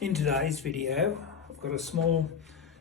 In today's video, I've got a small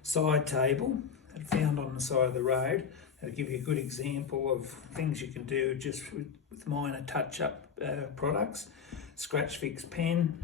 side table that I found on the side of the road that'll give you a good example of things you can do just with minor touch-up products. Scratch fix pen,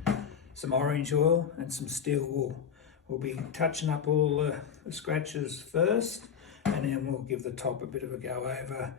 some orange oil and some steel wool. We'll be touching up all the scratches first, and then we'll give the top a bit of a go over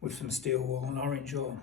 with some steel wool and orange oil.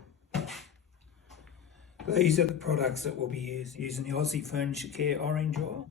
These are the products that we'll be using the Aussie Furniture Care orange oil,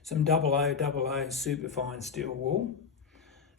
some 0000 Superfine Steel Wool,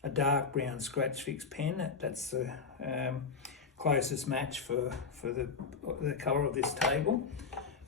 a dark brown scratch fix pen, that's the closest match for the colour of this table,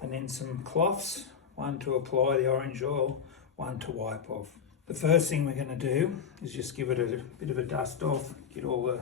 and then some cloths, one to apply the orange oil, one to wipe off. The first thing we're going to do is just give it a bit of a dust off, get all the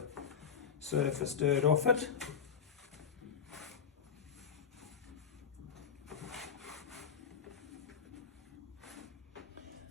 surface dirt off it.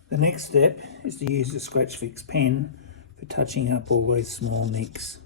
The next step is to use the scratch fix pen for touching up all those small nicks.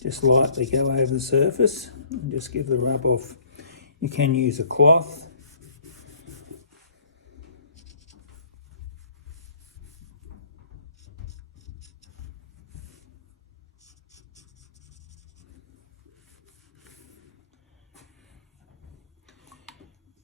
Just lightly go over the surface and just give the rub off. You can use a cloth.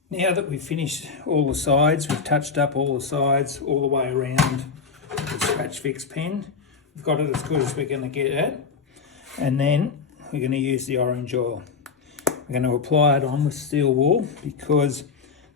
Now that we've finished all the sides, we've touched up all the sides all the way around with the scratch fix pen. We've got it as good as we're going to get it. And then we're going to use the orange oil. We're going to apply it on with steel wool because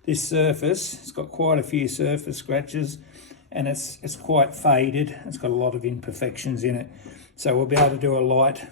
this surface, it's got quite a few surface scratches and it's quite faded. It's got a lot of imperfections in it. So we'll be able to do a light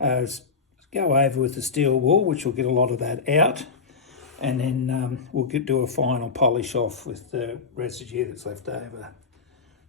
go over with the steel wool, which will get a lot of that out. And then we'll do a final polish off with the residue that's left over.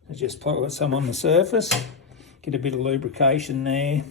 So just put some on the surface, get a bit of lubrication there,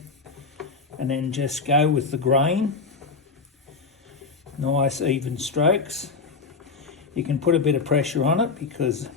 and then just go with the grain. Nice even strokes. You can put a bit of pressure on it because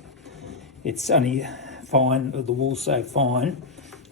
it's only fine, the wool's so fine,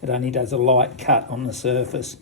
it only does a light cut on the surface.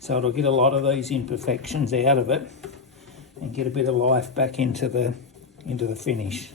So it'll get a lot of these imperfections out of it and get a bit of life back into the finish.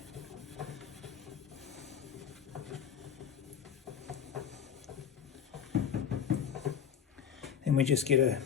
Then we just get a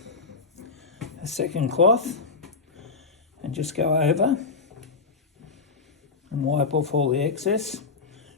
second cloth and just go over and wipe off all the excess.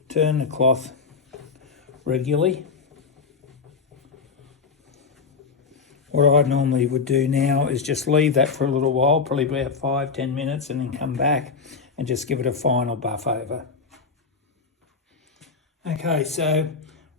Turn the cloth regularly. What I normally would do now is just leave that for a little while, probably about 5-10 minutes, and then come back and just give it a final buff over. Okay, so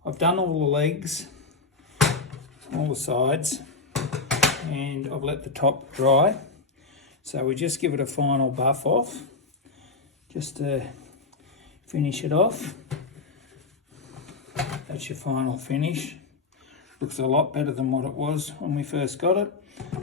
I've done all the legs, all the sides, and I've let the top dry. So we just give it a final buff off, just to finish it off. That's your final finish. Looks a lot better than what it was when we first got it.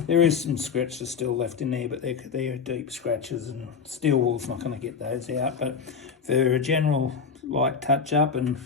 There is some scratches still left in there, but they're deep scratches and steel wool's not going to get those out. But for a general light touch up and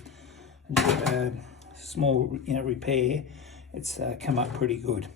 small repair, it's come up pretty good.